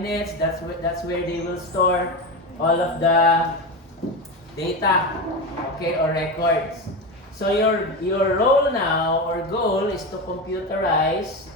cabinets. That's where they will store all of the data, okay, or records. So your role now or goal is to computerize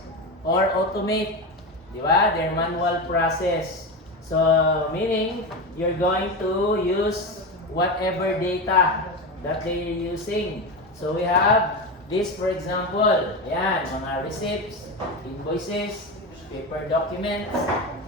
or automate, di ba, their manual process. So meaning you're going to use whatever data that they're using. So we have this, for example, yan, mga receipts, invoices, paper documents.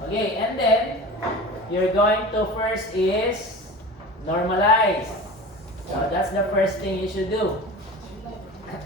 Okay, and then you're going to first is normalize. So that's the first thing you should do.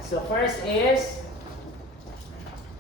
So first is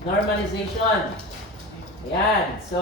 normalization. Yan. So,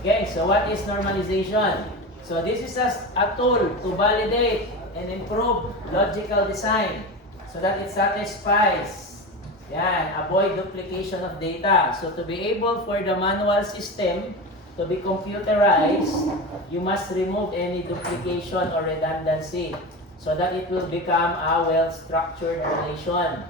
okay, so what is normalization? So this is a tool to validate and improve logical design so that it satisfies, yan, avoid duplication of data. So to be able for the manual system to be computerized, you must remove any duplication or redundancy so that it will become a well-structured relation.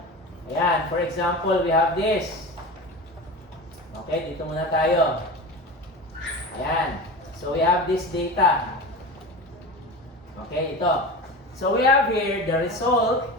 Ayan, for example, we have this. Okay, dito muna tayo. Ayan, so we have this data. Okay, ito. So we have here the result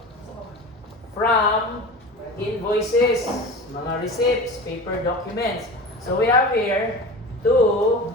from invoices, mga receipts, paper documents. So we have here two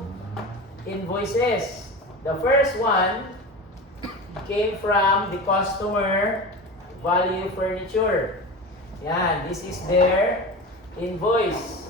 invoices. The first one came from the customer Value Furniture. Yan, this is their invoice.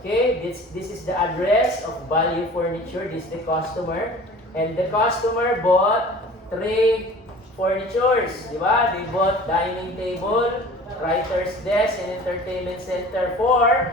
Okay, this is the address of Value Furniture. This is the customer. And the customer bought 3 furnitures. Di ba? They bought dining table, writer's desk, and entertainment center for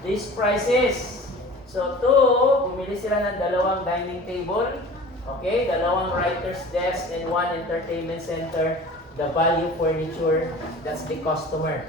these prices. So, 2, bumili sila ng 2 dining table, okay, 2 writer's desk, and 1 entertainment center. The Value Furniture, that's the customer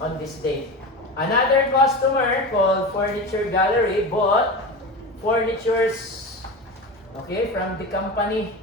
on this date. Another customer called Furniture Gallery bought furnitures, okay, from the company.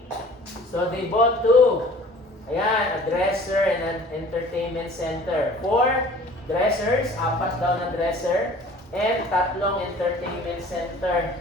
So they bought 2. Ayan, a dresser and an entertainment center. 4 dressers, 4 daw na dresser, and 3 entertainment center.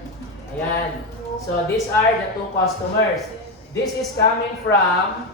Ayan. So these are the 2 customers. This is coming from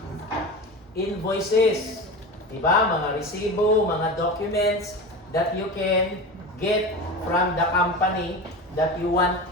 invoices. Diba? Mga resibo, mga documents that you can get from the company that you want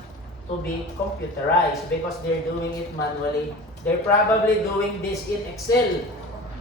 to be computerized because they're doing it manually. They're probably doing this in Excel.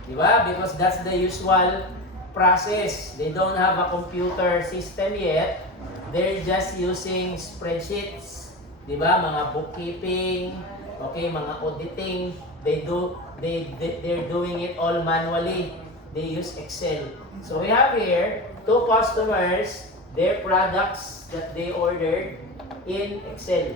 Diba? Because that's the usual process. They don't have a computer system yet. They're just using spreadsheets. Diba? Mga bookkeeping, okay, mga auditing. They're doing it all manually. They use Excel. So we have here 2 customers, their products that they ordered in Excel.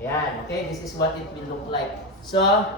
Yan, okay, this is what it will look like. So,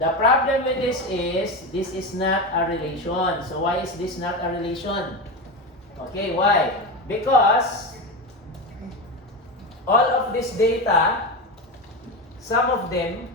the problem with this is not a relation. So, why is this not a relation? Okay, why? Because all of this data, some of them,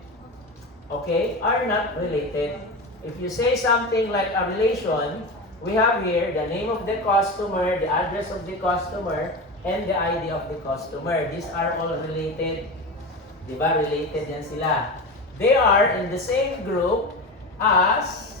okay, are not related. If you say something like a relation, we have here the name of the customer, the address of the customer, and the ID of the customer. These are all related. Diba? Related yan sila. They are in the same group as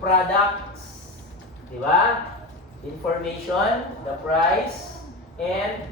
products. Diba? Information, the price, and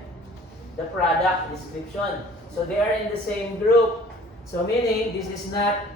the product description. So they are in the same group. So meaning this is not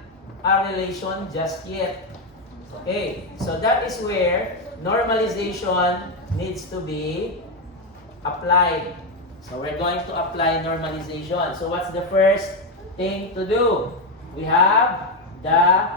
a relation just yet. Okay, so that is where normalization needs to be applied. So we're going to apply normalization. So what's the first thing to do? We have the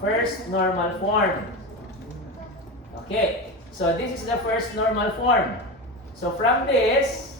first normal form. Okay, so this is the first normal form. So from this,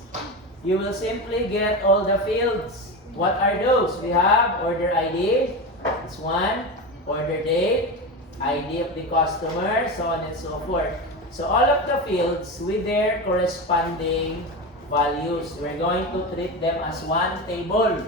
you will simply get all the fields. What are those? We have order ID, it's 1, order date, ID of the customer, so on and so forth. So all of the fields with their corresponding values, we're going to treat them as one table.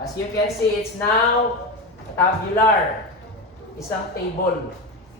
As you can see, it's now tabular. Isang table.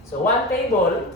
So one table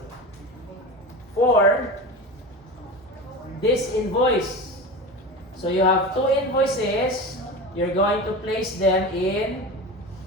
for this invoice. So you have two invoices, you're going to place them in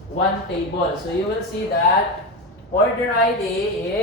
one table. So you will see that order ID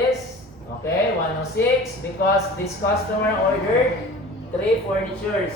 is, okay, 106 because this customer ordered 3 furnitures.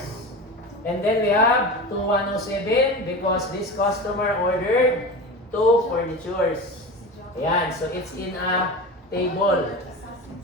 And then we have 2107 because this customer ordered 2 furnitures. Ayan, so it's in a table.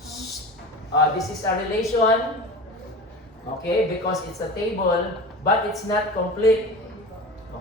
This is a relation, okay, because it's a table, but it's not complete.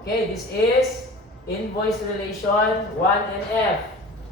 Okay, this is invoice relation 1NF,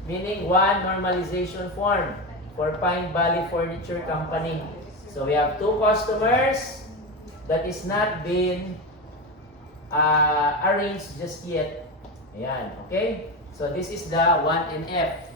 meaning one normalization form for Pine Valley Furniture Company. So we have 2 customers that is not been arranged just yet. Ayan, okay? So this is the 1NF.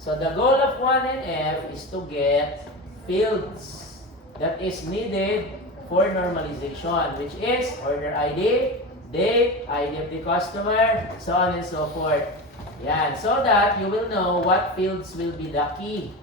So the goal of 1NF is to get fields that is needed for normalization, which is order ID, date, ID of the customer, so on and so forth. Yan, so that you will know what fields will be the key.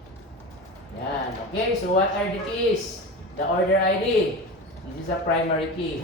Yan, okay, so what are the keys? The order ID, this is a primary key.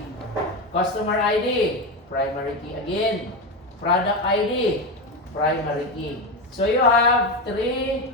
Customer ID, primary key again. Product ID, primary key. So you have 3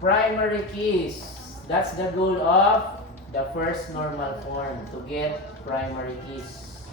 primary keys. That's the goal of the first normal form, to get primary keys.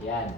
Yan.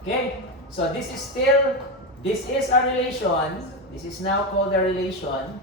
Okay? So this is a relation. This is now called a relation,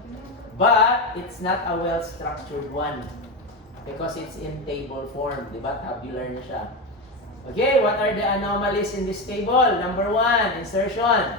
but it's not a well-structured one because it's in table form. Diba? Tabular na siya. Okay, what are the anomalies in this table? Number 1, insertion.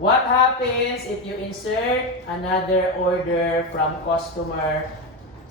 What happens if you insert another order from customer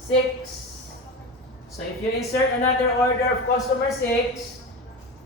6? So if you insert another order of customer 6,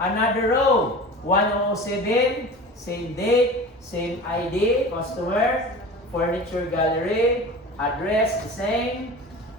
another row, 107, same date, same ID, customer, furniture gallery, address the same,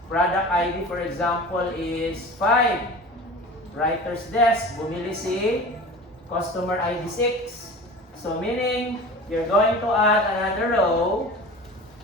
product ID for example is 5, writer's desk, bumili si customer ID 6. So meaning, you're going to add another row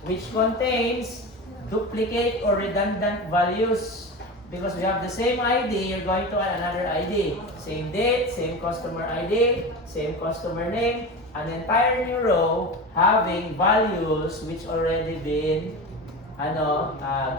which contains duplicate or redundant values. Because we have the same ID, you're going to add another ID. Same date, same customer ID, same customer name, an entire new row having values which already been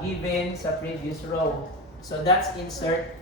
given sa previous row. So that's insert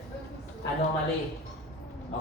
anomaly.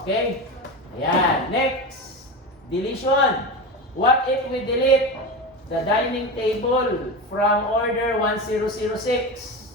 Okay? Ayan. Next, deletion. What if we delete the dining table from order 1006?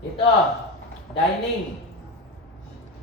Ito, dining.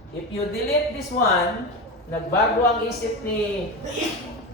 If you delete this one, nagbago ang isip ni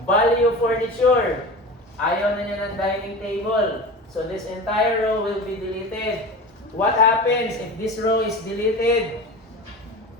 Value Furniture. Ayaw na niya ng dining table. So this entire row will be deleted. What happens if this row is deleted?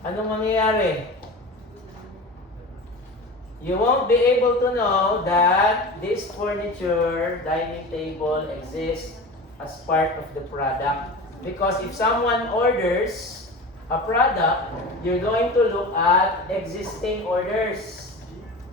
Anong mangyayari? You won't be able to know that this furniture, dining table exists as part of the product. Because if someone orders a product, you're going to look at existing orders.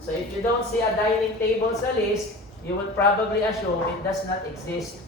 So if you don't see a dining table sa list, you will probably assume it does not exist.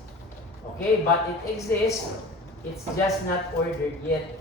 Okay, but it exists, it's just not ordered yet.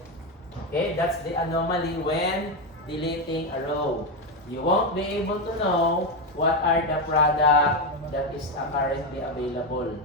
Okay, that's the anomaly when deleting a row. You won't be able to know what are the product that is currently available.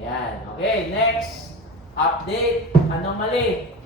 Yan. Okay, next. Update. Anomaly.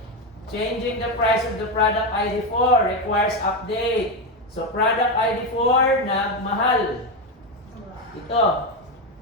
Changing the price of the product ID 4 requires update. So, product ID 4, nagmahal. Ito.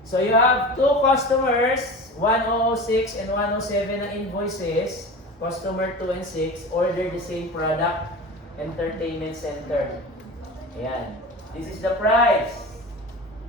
So, you have 2 customers, 106 and 107 na invoices. Customer 2 and 6 order the same product, entertainment center. Ayan. This is the price.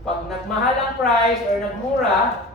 Pag nagmahal ang price or nagmura,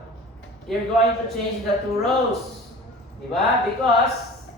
you're going to change the 2 rows. Diba? Because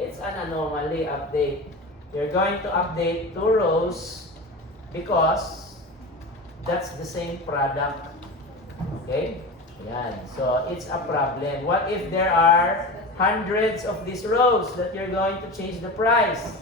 it's an anomaly update. You're going to update 2 rows because that's the same product. Okay? Ayan. So, it's a problem. What if there are hundreds of these rows that you're going to change the price?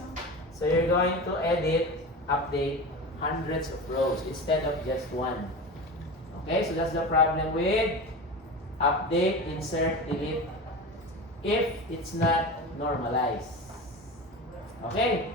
So, you're going to edit, update hundreds of rows instead of just 1. Okay, so that's the problem with update, insert, delete if it's not normalized. Okay?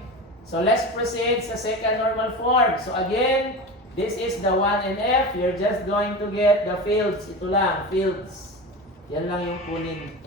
So let's proceed sa second normal form. So again, this is the 1NF. You're just going to get the fields. Ito lang, fields. Yan lang yung kunin.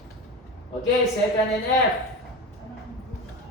Okay, second NF.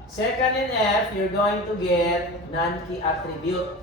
Second NF, you're going to get non-key attribute.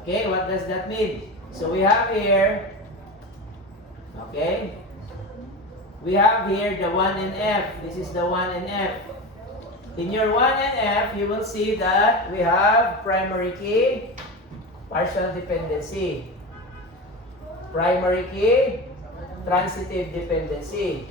Okay, what does that mean? So we have here, okay, we have here the 1NF. This is the 1NF. In your 1NF, you will see that we have primary key, partial dependency. Primary key, transitive dependency.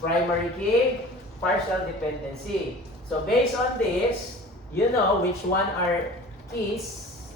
Primary key, partial dependency. So based on this, you know which one are keys.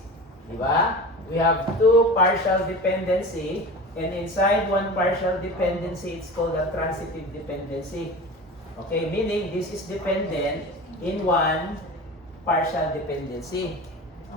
Diba? We have two partial dependency, and inside one partial dependency, it's called a transitive dependency. Okay, meaning this is dependent in one partial dependency.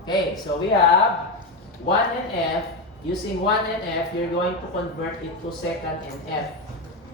Okay, so we have 1NF. Using 1NF, you're going to convert it to second NF.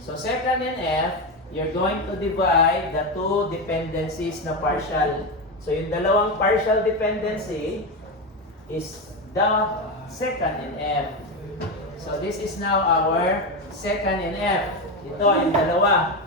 So second NF, you're going to divide the two dependencies na partial. So yung dalawang partial dependency is the second NF. So this is now our second NF. Ito yung dalawa.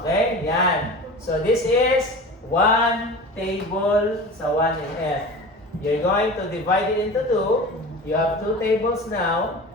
Okay? Yan. So this is one table sa 1NF. You're going to divide it into two. You have two tables now.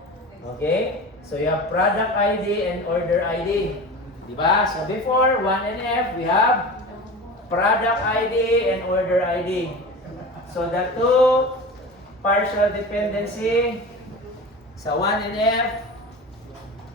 Okay? So you have product ID and order ID. Diba? So before 1NF, we have product ID and order ID. So the two partial dependency sa 1NF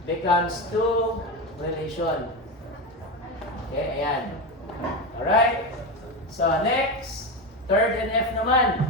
becomes two relation. Okay, ayan. Alright. So next, third NF naman.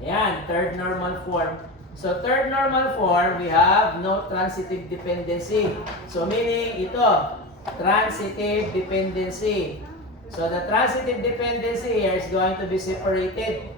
Ayan, third normal form. So third normal form, we have no transitive dependency. So meaning ito, transitive dependency. So the transitive dependency here is going to be separated.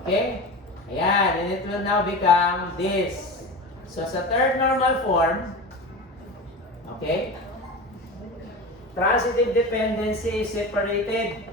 Okay? Ayan, and it will now become this. So sa third normal form, okay, transitive dependency is separated.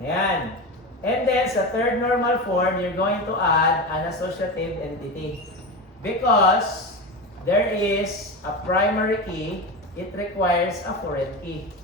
Ayan. And then, sa third normal form, you're going to add an associative entity. Because there is a primary key, it requires a foreign key.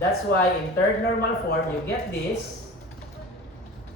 That's why in third normal form, you get this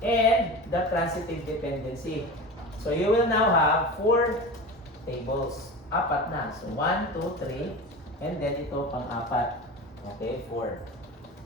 and the transitive dependency. So you will now have four tables. Apat na. So 1, 2, 3, and then ito pang-apat. Okay, 4.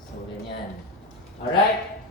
So ganyan. Alright.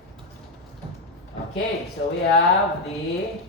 Okay, so we have the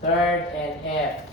third NF.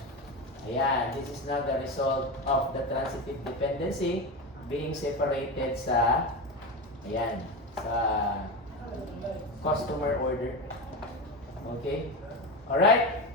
Ayan, this is now the result of the transitive dependency being separated sa, ayan, sa customer order. Okay? Alright?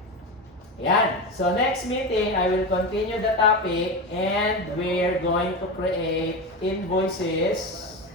Ayan. So next meeting, I will continue the topic and we're going to create invoices.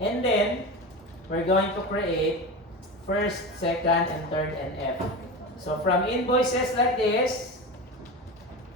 And then, we're going to create first, second, and third NF. So from invoices like this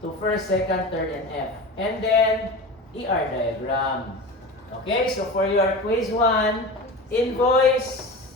to first, second, third NF. And then ER diagram. Okay, so for your quiz 1, invoice,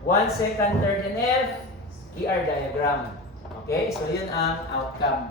1, second, third NF, ER diagram. Okay, so yun ang outcome.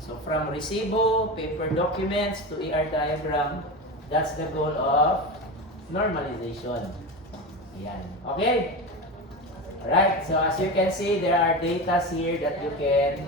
So from resibo, paper documents to ER diagram, that's the goal of normalization. Ayan. Okay? Alright, so as you can see, there are data here that you can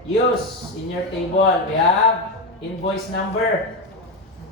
use in your table. We have invoice number.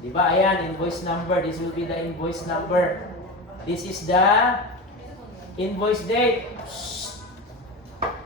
Diba? Ayan, invoice number. This will be the invoice number. This is the invoice date.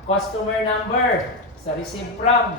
Customer number. Sa receive from.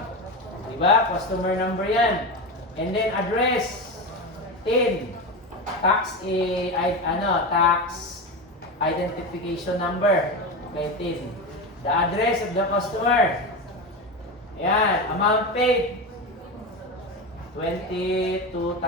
Diba? Customer number yan. And then address. TIN. Tax identification number. Okay, TIN. The address of the customer. Yan, amount paid. 22,000.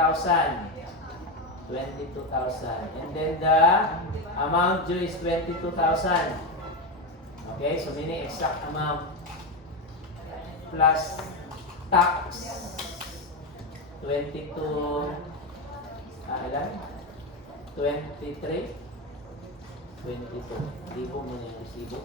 22,000. And then the amount due is 22,000. Okay, so meaning exact amount plus tax 22,000. Ilan? 23? 22. Libo mo na yung resibo.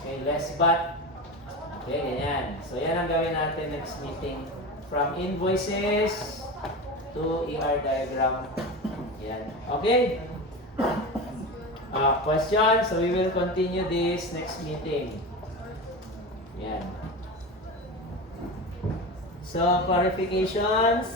Okay, less but. Okay, ganyan. So, yan ang gawin natin next meeting. From invoices to ER diagram. Yan. Okay? Question? So, we will continue this next meeting. Yan. So, clarifications?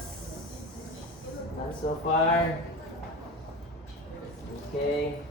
None so far. Okay.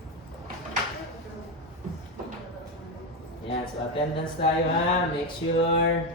Yan. So, attendance tayo ha. Make sure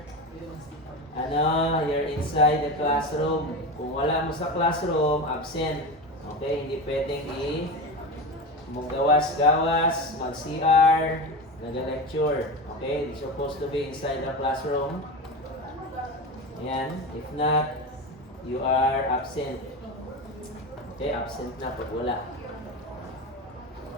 you're inside the classroom. Kung wala mo sa classroom, absent. Okay? Hindi pwedeng magawas-gawas, mag-CR, nag-lecture. Okay? You're supposed to be inside the classroom. Yan. If not, you are absent. Okay? Absent na pag wala.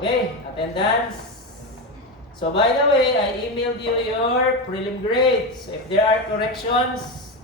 Okay? Attendance. So by the way, I emailed you your prelim grades. If there are corrections,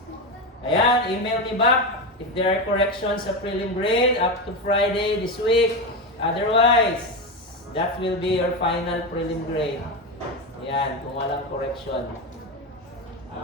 ayan, email me back. If there are corrections sa prelim grade up to Friday this week. Otherwise, that will be your final prelim grade. Ayan, kung walang correction.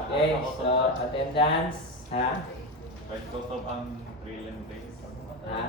Okay, so attendance, ha? Right, total ang prelim grades. Ha?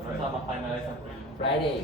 Right, ma-finalize ang prelim. Friday.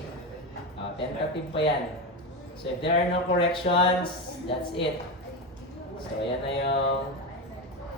Tentative pa yan. So if there are no corrections, that's it. So yan na yung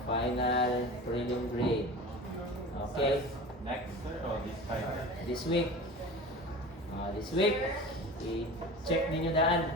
final prelim grade. Okay? Next year or this time? This week. This week, i-check ninyo daan.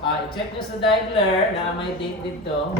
I-check nyo sa dialer na may date dito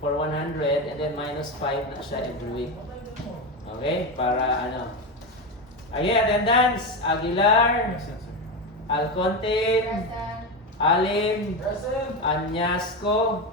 for 100 and then minus 5 na siya every week. Okay? Para ano. Again, attendance. Aguilar. Alcontin. Alim. Anyasco.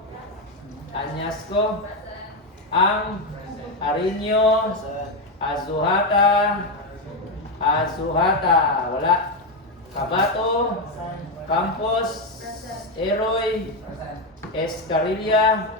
Ang. Arino. Azuhata. Wala. Cabato. Campos. Eroy. Escarilla.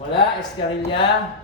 Wala. Escarilla.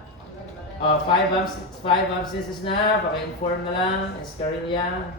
5 absences na. Paki-inform na lang. Escarilla.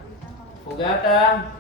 Fugata.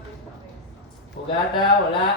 Wala.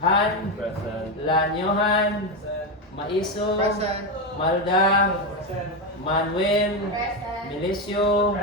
Han. Lanyohan. Maiso. Malda. Manuel. Milicio.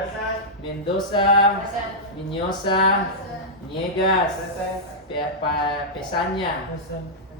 Mendoza. Minyosa. Niegas. Pesanya.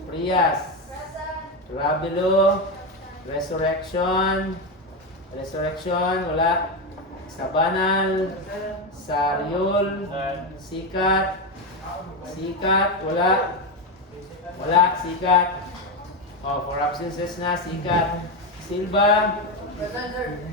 Prias. Rabelo. Resurrection, wala. Sabanal, Sariol, Sikat, wala. Sikat. For absences na, Sikat. Silva,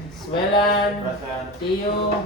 Swelan, Tio,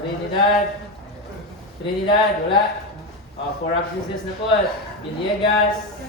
Trinidad, wala. For absences na po, Villegas,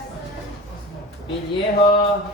Villejo,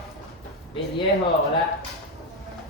wala.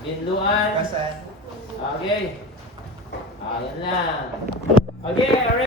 Binluan. Okay. Ayan lang. Okay, alright.